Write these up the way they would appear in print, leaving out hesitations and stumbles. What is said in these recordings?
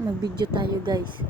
Mag-video tayo guys.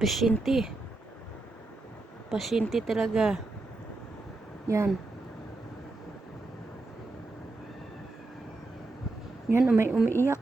Pasyente. Pasyente talaga. Yan. Yan, umiiyak.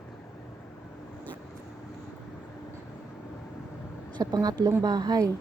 Sa pangatlong bahay.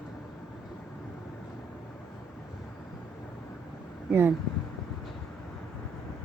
Yan.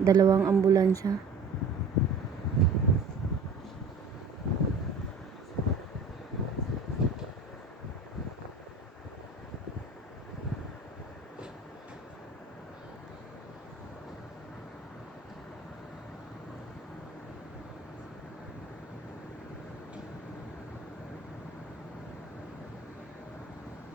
Dalawang ambulansya.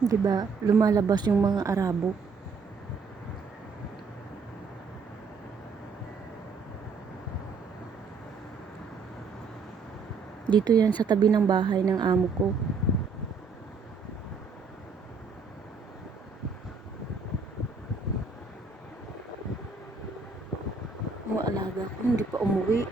Diba, lumalabas yung mga Arabo. Dito yan sa tabi ng bahay ng amo ko. Mga alaga ko hindi pa umuwi.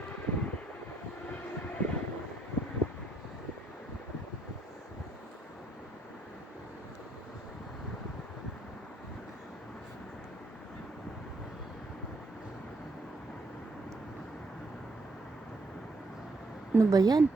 Ano ba yan?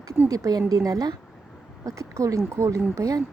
Bakit hindi pa yan dinala? Bakit calling pa yan?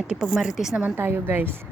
Nakipagmarites naman tayo guys.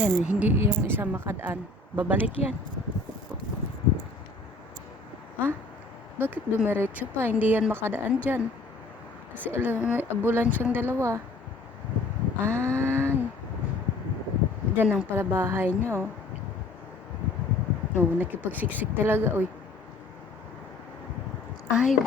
Yan, hindi yung isa makadaan. Babalik yan. Ha? Bakit dumiretso pa? Hindi yan makadaan dyan. Kasi alam, may ambulansyang dalawa. Ay. Dyan ang pala bahay niya, oh. No, nakipagsiksik talaga, oy. Ay,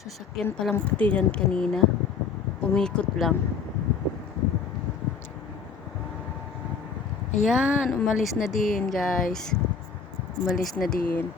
sasakyan palang puti yan kanina. Umikot lang. Ayan, umalis na din, guys. Umalis na din.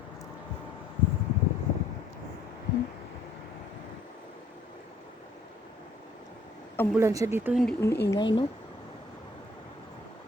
Ambulansya dito hindi umiingay, no?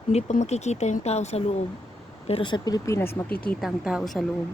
Hindi pa makikita yung tao sa loob. Pero sa Pilipinas, makikita ang tao sa loob.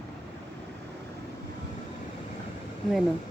Ano?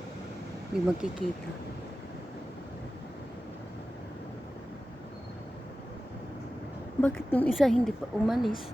Hindi makikita. Bakit yung isa hindi pa umalis?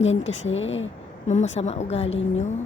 Yan kasi, mamasama ugali nyo.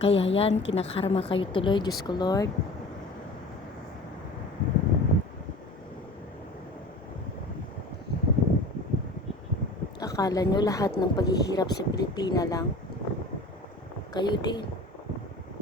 Kaya yan, kinakarma kayo tuloy, Diyos ko Lord. Akala nyo lahat ng paghihirap sa Pilipina lang. Kayo din.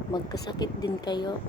Magkasakit din kayo.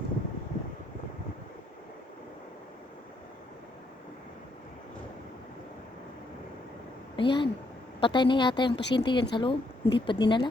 Ayan. Patay na yata yung pasyente yan sa loob. Hindi pa dinala.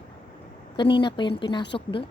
Kanina pa yan pinasok doon.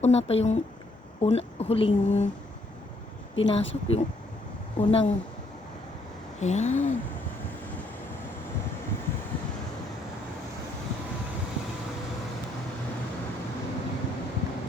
Una pa yung huling pinasok. Yung unang. Ayan.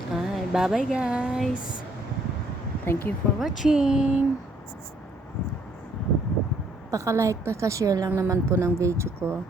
Ay, bye-bye guys. Thank you for watching. Paka-like, paka-share lang naman po ng video ko.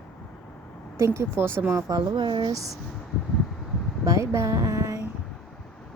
Thank you po sa mga followers. Bye-bye.